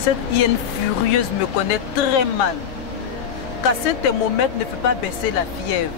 Cette hyène furieuse me connaît très mal. Casser un thermomètre ne fait pas baisser la fièvre.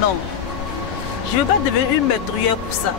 Non. Je ne veux pas devenir une meurtrière pour ça.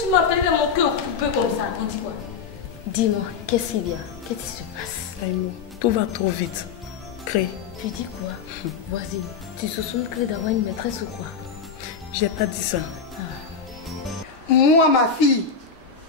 Tu m'appelles avec mon cœur coupé comme ça, on dit quoi? Dis-moi, qu'est-ce qu'il y a? Qu'est-ce qui se passe? Aïmo, tout va trop vite. Crée. Tu dis quoi? Voisine, tu soupçonnes Crée d'avoir une maîtresse ou quoi? J'ai pas dit ça. Moi, ma fille,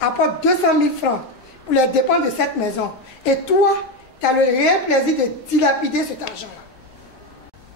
apporte 200 000 francs pour les dépenses de cette maison. Et toi, tu as le réel plaisir de dilapider cet argent-là.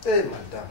Eh madame,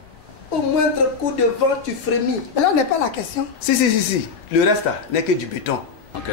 au moindre coup de vent, tu frémis. Mais là, n'est pas la question. Si. Le reste n'est que du béton. Donc,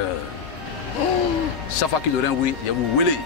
chaque fois qu'il aurait un oui, il y a vous oui.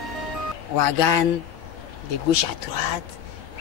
Wagan, de gauche à droite.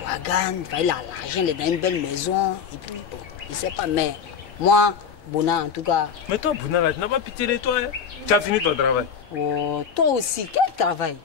Wagan, l'argent, il est dans une belle maison. Et puis, bon, je ne sais pas, mais moi, Bona, en tout cas. Mais toi, Bona, là, tu n'as pas pitié de toi. Hein? Tu as fini ton travail. Oh, toi aussi, quel travail?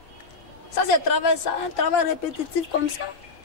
Ça, c'est travail, ça, un travail répétitif comme ça.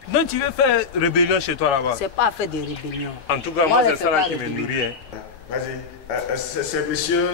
Donc, tu veux faire rébellion chez toi là-bas? C'est pas faire de rébellion. En tout cas, moi c'est ça là qui me nourrit. Hein. Vas-y. C'est monsieur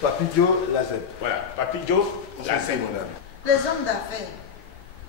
Papi Joe Lazette. Voilà, Papi Joe Lazette, mon ami. Les hommes d'affaires.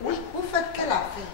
Oui. Vous faites quelle affaire?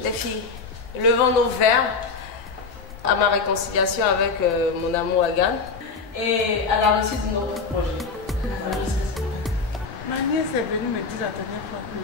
Les filles, levons nos verres à ma réconciliation avec mon amour Wagan et à la réussite de notre projet. Ma nièce est venue me dire la dernière fois que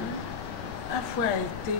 la fois a été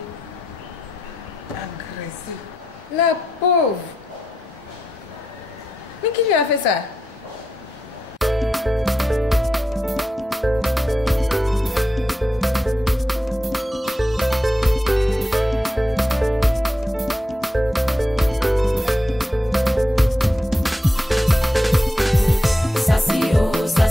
agressée. La pauvre. Mais qui lui a fait ça?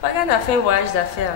Wagan a fait un voyage d'affaires.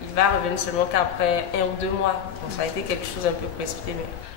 Il va revenir seulement qu'après 1 ou 2 mois. Donc ça a été quelque chose un peu précipité.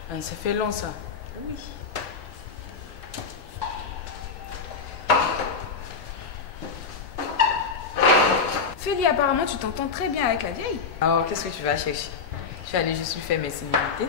Mais... ça fait long ça. Oui. Feli, apparemment tu t'entends très bien avec la vieille. Alors qu'est-ce que tu vas chercher? Je suis allée juste lui faire mes similarités.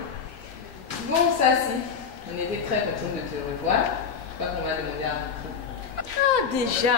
Bon, ça c'est. On était très contents de te revoir. Je crois qu'on va demander à beaucoup. Ah, déjà.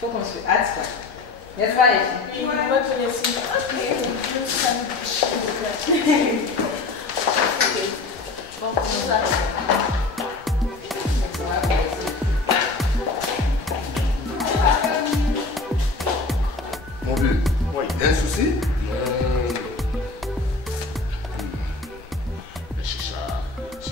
Faut qu'on se hâte, quoi. N'est-ce pas, les filles? Oui, moi, je viens ici. Ok. Bon, c'est ça. Mon vieux, il y a un souci?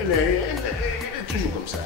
Elle est toujours comme ça.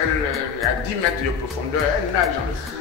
Elle à 10 mètres de profondeur, elle nage dans le flou.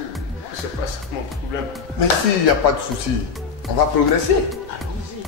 C'est pas ça mon problème. Mais s'il n'y a pas de souci, on va progresser. Allons-y.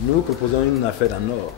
Nous proposons une affaire en or,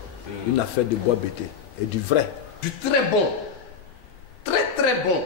une affaire de bois bété et du vrai. Du très bon, très bon.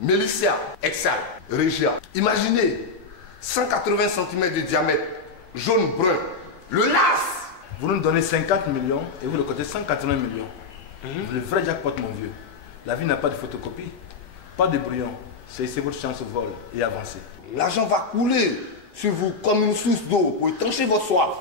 Mélicia, Exal, Régia. Imaginez, 180 cm de diamètre, jaune, brun. Le las. Vous nous donnez 50 millions et vous le côté 180 millions. Le vrai jackpot, mon vieux. La vie n'a pas de photocopie, pas de brouillon. C'est votre chance au vol et avancer. L'argent va couler. sur vous comme une source d'eau pour étancher votre soif.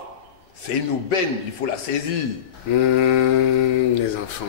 C'est une aubaine, il faut la saisir. Les enfants,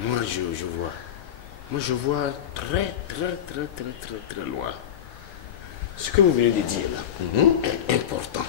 moi je vois. Moi je vois très loin. Ce que vous venez de dire là est important.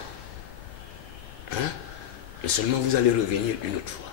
Hein? Et seulement vous allez revenir une autre fois.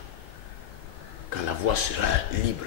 Quand la voie sera libre.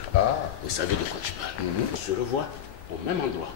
Vous savez de quoi je parle. On se revoit au même endroit.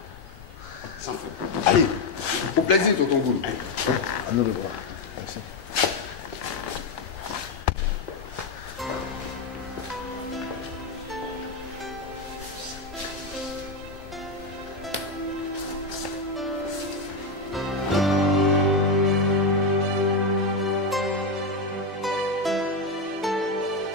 Sans faute. Allez, au plaisir, tonton Goulou. À nous revoir. Merci.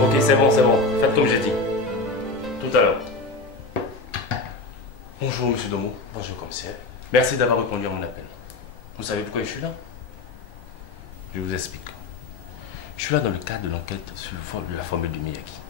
Ok, c'est bon. Faites comme j'ai dit. Tout à l'heure. Bonjour, monsieur Domo. Bonjour, commissaire. Merci d'avoir répondu à mon appel. Vous savez pourquoi je suis là? Je vous explique. Je suis là dans le cadre de l'enquête sur le vol de la formule de Miyagi.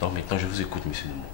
Donc maintenant, je vous écoute, monsieur Domo.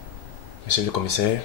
Monsieur le commissaire,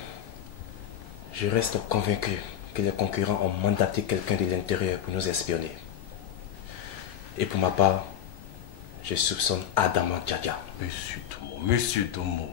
je reste convaincu que les concurrents ont mandaté quelqu'un de l'intérieur pour nous espionner. Et pour ma part, je soupçonne Adama Djadia. Monsieur Domo,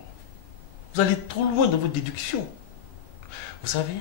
vous allez trop loin dans vos déductions. Vous savez,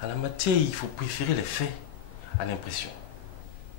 à la matière, il faut préférer les faits à l'impression.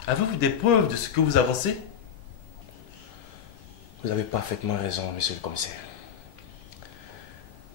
Avez-vous des preuves de ce que vous avancez? Vous avez parfaitement raison, monsieur le commissaire.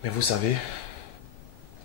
Mais vous savez,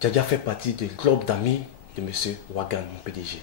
Djadia fait partie du club d'amis de monsieur Wagan, mon PDG.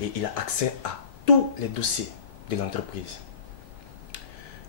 Et il a accès à tous les dossiers de l'entreprise.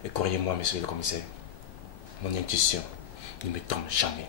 Et croyez-moi, monsieur le commissaire, mon intuition ne me trompe jamais.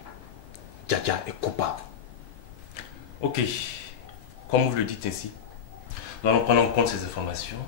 Djadia est coupable. Ok, comme vous le dites ainsi, nous allons prendre en compte ces informations,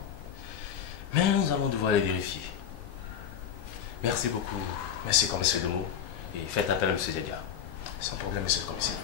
mais nous allons devoir les vérifier. Merci beaucoup. Merci, commissaire Domo. Et faites appel à monsieur Djadia. Sans problème, monsieur le commissaire.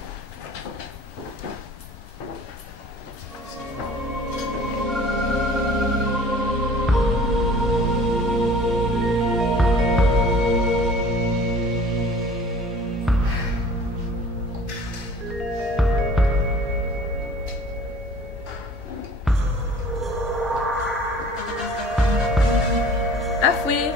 Afoué.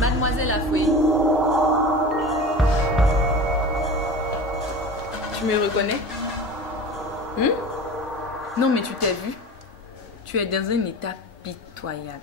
Mademoiselle Afoué. Tu me reconnais? Non, mais tu t'es vu. Tu es dans un état pitoyable.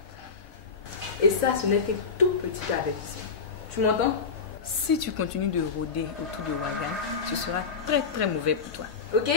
Et ça, ce n'est qu'un tout petit avertissement. Tu m'entends? Si tu continues de rôder autour de Wagan, ce sera très mauvais pour toi. Ok?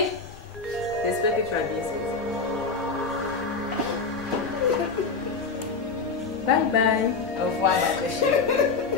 J'espère que tu as bien saisi. Bye bye. Au revoir, ma très chère.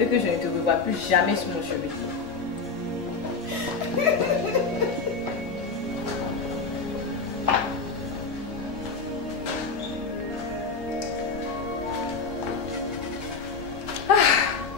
Et que je ne te revois plus jamais sur mon chemin.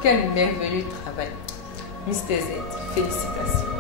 Quel merveilleux travail. Mr. Z, félicitations.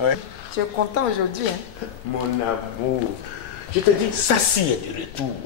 Ouais. Tu es content aujourd'hui, hein? Mon amour, je te dis, Sassi est de retour.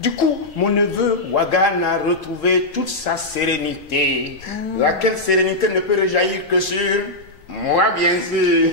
Du coup, mon neveu Wagan a retrouvé toute sa sérénité. Laquelle sérénité ne peut rejaillir que sur moi, bien sûr.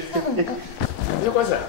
C'est quoi ça?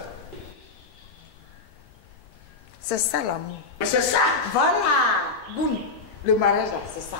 C'est ça l'amour. Mais c'est ça! Voilà! Boum! Le mariage là, c'est ça.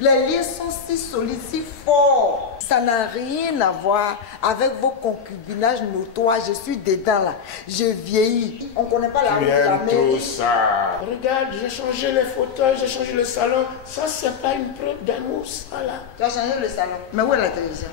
Les liens sont si solides, si forts. Ça n'a rien à voir avec vos concubinages notoires. Je suis dedans là. Je vieillis. On ne connaît pas la route de la mer. Tout ça. Regarde, j'ai changé les fauteuils, j'ai changé le salon. Ça, c'est pas une preuve d'amour, ça là. Tu as changé le salon. Mais où est la télévision?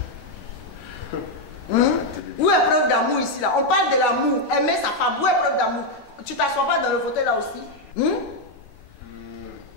Où est preuve d'amour ici là? On parle de l'amour. Aimer sa femme. Où est preuve d'amour? Tu t'assois pas dans le fauteuil là aussi?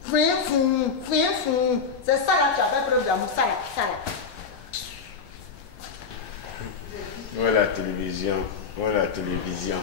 C'est ça là, tu as fait preuve d'amour. Ça là, ça là. Où est la télévision? Où est la télévision?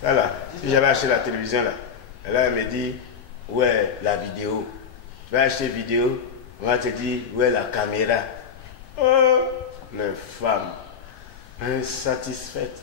Ça là, si j'avais acheté la télévision là, et là elle me dit, où est la vidéo? Tu vas acheter vidéo, on va te dire, où est la caméra? Oh, les femmes insatisfaites.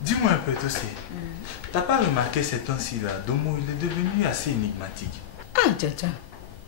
Dis-moi un peu, Tossé. T'as pas remarqué ces temps-ci là, Domo il est devenu assez énigmatique. Ah, Dja,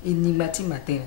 énigmatique matin.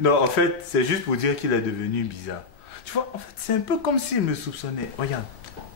Non, en fait, c'est juste pour dire qu'il est devenu bizarre. Tu vois, en fait, c'est un peu comme s'il me soupçonnait. Regarde,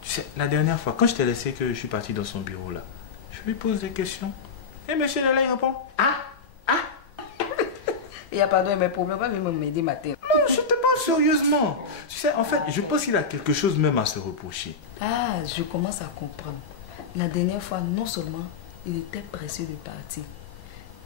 tu sais, la dernière fois, quand je t'ai laissé que je suis parti dans son bureau là, je lui pose des questions. Et monsieur Lala, il répond. Il n'y a pas de mes problèmes, pas venir m'aider matin. Non, je te parle sérieusement. Tu sais, en fait, je pense qu'il a quelque chose même à se reprocher. Ah, je commence à comprendre. La dernière fois, non seulement il était pressé de partir,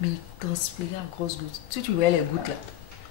mais il transpirait à grosses gouttes. Si tu voyais les gouttes là,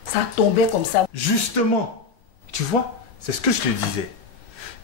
ça tombait comme ça. Justement, tu vois, c'est ce que je te disais.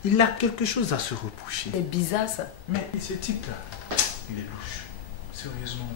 Il a quelque chose à se reprocher. C'est bizarre ça. Mais ce type là, il est louche. Sérieusement.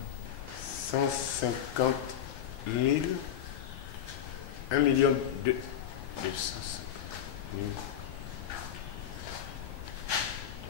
150 000, 1 million de 250 000,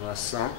300.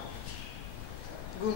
Good.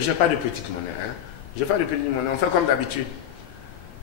J'ai pas de petite monnaie. Hein. J'ai pas de petite monnaie. On fait comme d'habitude.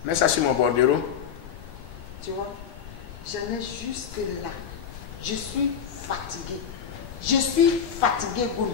Mets ça sur mon bordereau. Tu vois, j'en ai juste là. Je suis fatiguée. Je suis fatiguée, Goul.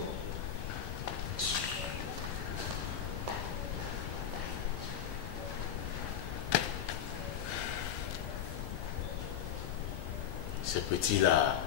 Ces petits-là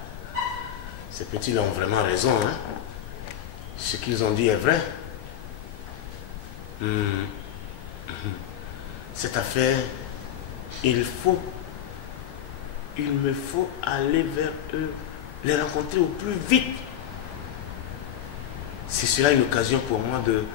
ont vraiment raison. Hein? Ce qu'ils ont dit est vrai. Cette affaire, il me faut aller vers eux, les rencontrer au plus vite. C'est cela une occasion pour moi de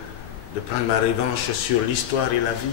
prendre ma revanche sur l'histoire et la vie.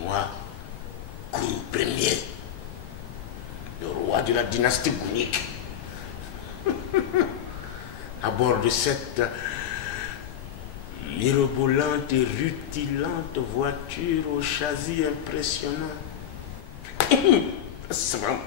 Moi, Goun Ier, le roi de la dynastie gounique, à bord de cette mirobolante et rutilante voiture au châssis impressionnant. Ça va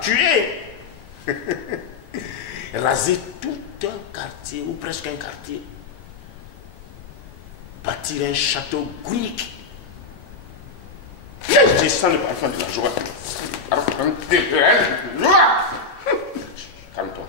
tuer, raser tout un quartier, ou presque un quartier, bâtir un château gounique. Je sens le parfum de la joie. Calme-toi.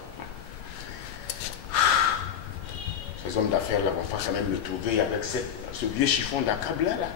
Ces hommes d'affaires là vont pas quand même me trouver avec ce vieux chiffon d'accabla là.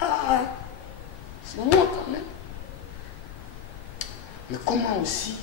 Ah, c'est moi quand même. Mais comment aussi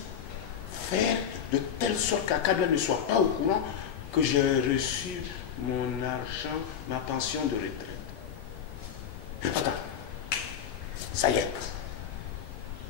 faire de telle sorte qu'Accabla ne soit pas au courant que j'ai reçu mon argent, ma pension de retraite? Attends. Ça y est.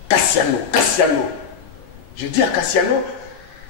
Cassiano. Je dis à Cassiano,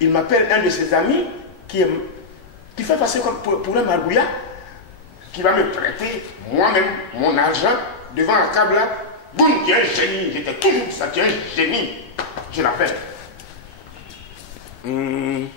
il m'appelle un de ses amis qui fait passer comme pour un margouillat, qui va me prêter moi-même mon argent devant Accabla. Boum, tu es un génie. J'étais toujours ça, tu es un génie. Je l'appelle. Oui.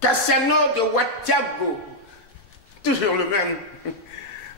Cassiano de Watiago. Toujours le même.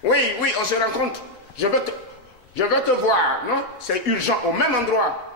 Oui, on se rencontre. Je veux te voir, non? C'est urgent, au même endroit.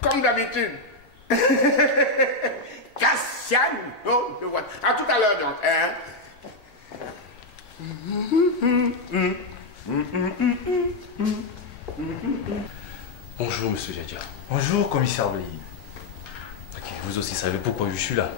Comme d'habitude. Cassiano de Watiago. À tout à l'heure, donc. Hein? Bonjour, monsieur Dja. Bonjour, commissaire Bli. Ok, vous aussi savez pourquoi je suis là.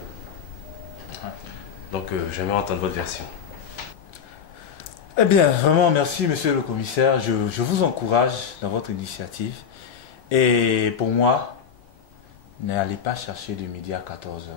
Donc, j'aimerais entendre votre version. Eh bien, vraiment, merci, monsieur le commissaire. Je vous encourage dans votre initiative. Et pour moi, n'allez pas chercher de midi à 14h.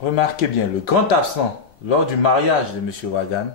Remarquez bien, le grand absent lors du mariage de monsieur Wagan,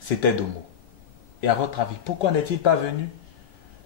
c'était Domo. Et à votre avis, pourquoi n'est-il pas venu?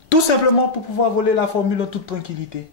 Tout simplement pour pouvoir voler la formule en toute tranquillité.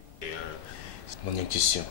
Mon intuition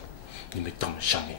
ne me tombe jamais.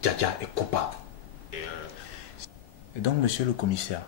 Dja est coupable. Et donc, monsieur le commissaire,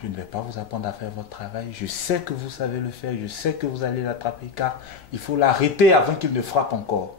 je ne vais pas vous apprendre à faire votre travail. Je sais que vous savez le faire. Je sais que vous allez l'attraper car il faut l'arrêter avant qu'il ne frappe encore.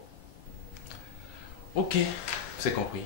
Ok, c'est compris.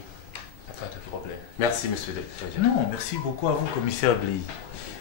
Pas de problème. Merci, monsieur Djadia. Non, merci beaucoup à vous, commissaire Bley.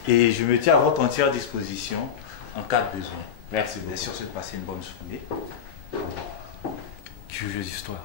Et je me tiens à votre entière disposition en cas de besoin. Merci beaucoup. Bien sûr, c'est de passer une bonne journée. Curieuse histoire.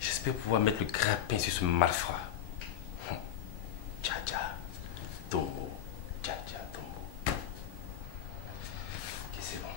J'espère pouvoir mettre le grappin sur ce malfrat. Djadia, Tombo, Djadia, Tombo. Ok, c'est bon.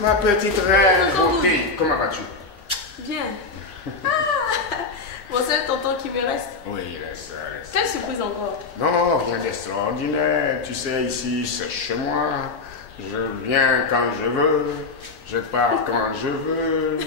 Ma petite reine, ok, comment vas-tu? Bien. Bon, c'est le tonton qui me reste. Oui, il reste. Quelle surprise encore? Non, rien d'extraordinaire. Tu sais, ici, c'est chez moi. Je viens quand je veux. Je pars quand je veux.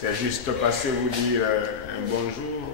C'est juste passer vous dire un bonjour.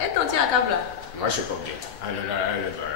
Et ton tia à câble là? Moi, je suis pas bien.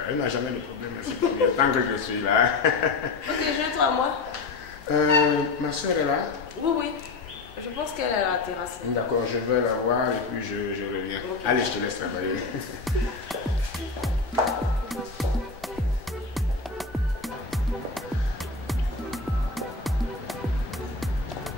Elle n'a jamais de problème. C'est pas bien. Tant que je suis là. Ok, je vais toi à moi. Ma soeur est là? Oui, oui. Je pense qu'elle est à la terrasse. D'accord, je vais la voir et puis je reviens. Okay. Allez, je te laisse travailler.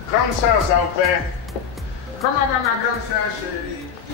Grande sœur Zaopé, comment va ma grande sœur chérie? Tu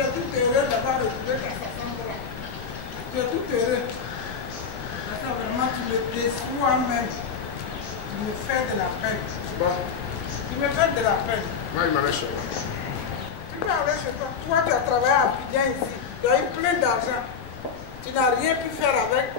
es tout heureux d'avoir retrouvé ta façon là. Tu es tout heureux. Parce que vraiment, tu me déçois même. Tu me fais de la peine. Bon. Tu me fais de la peine. Moi, il m'allait chez moi. Tu peux aller chez toi. Toi, tu as travaillé à Abidjan ici. Tu as eu plein d'argent. Tu n'as rien pu faire avec.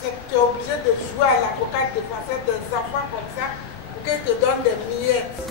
Tu es obligé de jouer à l'avocat défenseur des enfants comme ça pour qu'ils te donnent des miettes.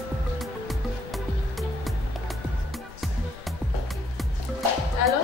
Allô?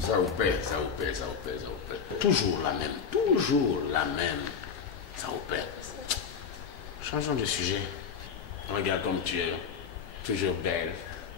Zaopé. Toujours la même. Zaopé. Changeons de sujet. Regarde comme tu es, toujours belle.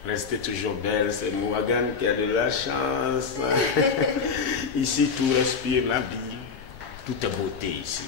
Restez toujours belle, c'est Mouagan qui a de la chance. Ici, tout respire la vie. Tout est beauté ici.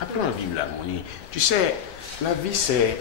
Apprends à vivre l'harmonie. Tu sais, la vie, c'est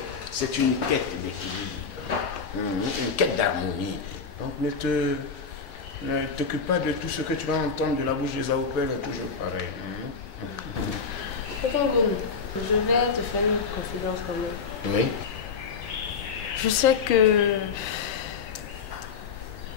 une quête d'équilibre. Une quête d'harmonie. Donc, ne t'occupe pas de tout ce que tu vas entendre de la bouche des Zaopé, est toujours pareil. Je vais te faire une confidence quand même. Oui. Je sais que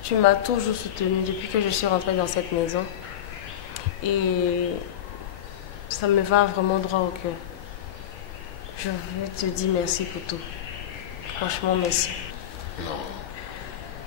tu m'as toujours soutenue depuis que je suis rentrée dans cette maison. Et ça me va vraiment droit au cœur. Je veux te dire merci pour tout. Franchement, merci. Non.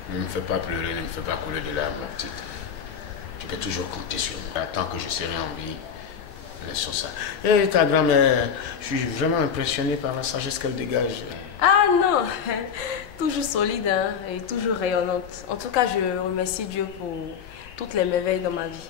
Ne me fais pas pleurer, ne me fais pas couler de larmes, ma petite. Tu peux toujours compter sur moi. Tant que je serai en vie, laissons ça. Et ta grand-mère, je suis vraiment impressionné par la sagesse qu'elle dégage. Ah non, toujours solide hein, et toujours rayonnante. En tout cas, je remercie Dieu pour toutes les merveilles dans ma vie.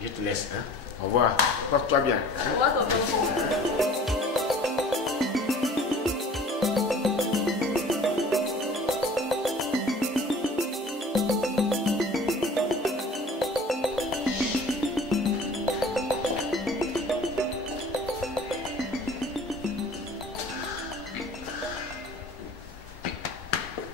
Je te laisse. Hein. Au revoir. Porte-toi bien. Au revoir, tonton.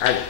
Allez.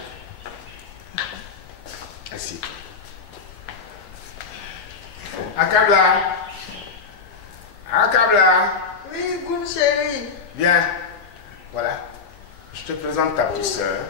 Assis. Akabla. Oui, Goum chérie. Viens. Voilà. Je te présente ta petite soeur.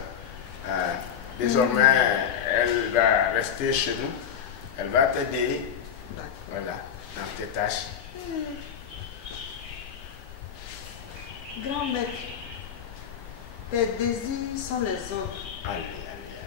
Désormais, elle va rester chez nous. Elle va t'aider. Voilà. dans tes tâches. Grand maître, tes désirs sont les autres. Allez.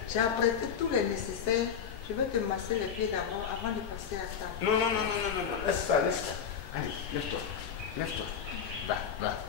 J'ai apprêté tous les nécessaires. Je vais te masser les pieds d'abord avant de passer à table. Non. Laisse ça. Allez, lève-toi.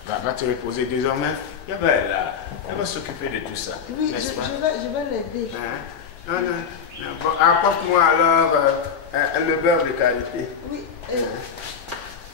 Va te reposer désormais. Elle va s'occuper de tout ça. Oui, je vais l'aider. Non. Bon, apporte-moi alors le beurre de karité. Oui.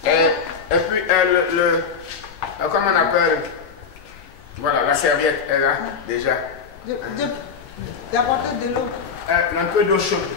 Et puis, comment on appelle? Voilà, la serviette est là, déjà. D'apporter de l'eau. Un peu d'eau chaude,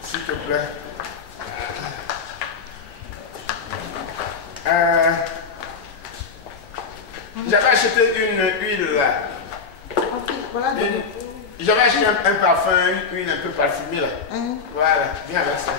s'il te plaît. J'avais acheté une huile là. J'avais acheté un parfum, une huile un peu parfumée là. Voilà, viens avec ça.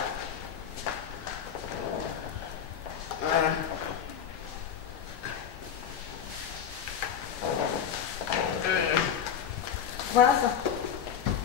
Voilà ça.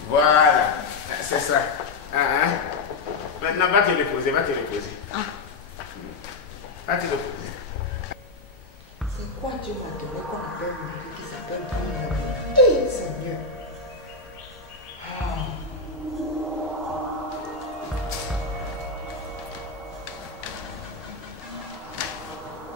Voilà, c'est ça. Maintenant, va te reposer. Va te reposer. C'est quoi Dieu m'a donné qu'on appelle une vie qui s'appelle Bruno? Seigneur.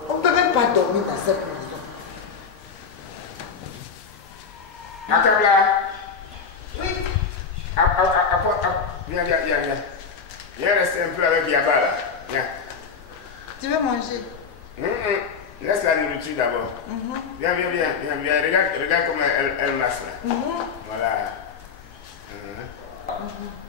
On ne peut même pas dormir dans cette maison. Akabla. Oui. Viens. Viens rester un peu avec Yaba là. Viens. Tu veux manger? Laisse la nourriture d'abord. Viens. Regarde comment elle masse là. Voilà.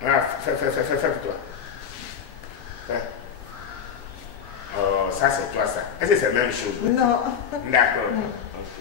Voilà, fais pour toi. Fais. Oh, ça c'est toi ça. Est-ce que c'est la même chose? Non. D'accord. Ok.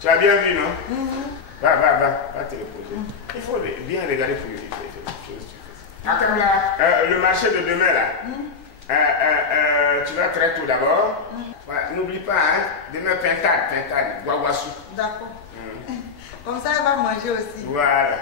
Tu as bien vu, non? Va te reposer. Il faut bien regarder pour les choses. Attends là, le marché de demain là. Tu vas très tôt d'abord. N'oublie pas, hein, demain pintade, guaguassou. D'accord. Comme ça, elle va manger aussi. Voilà.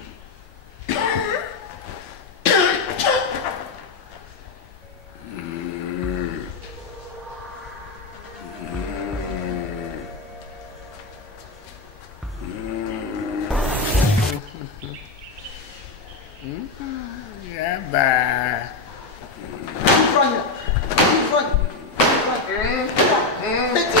Petit,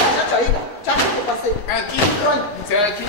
tu as fait passer. C'est à qui?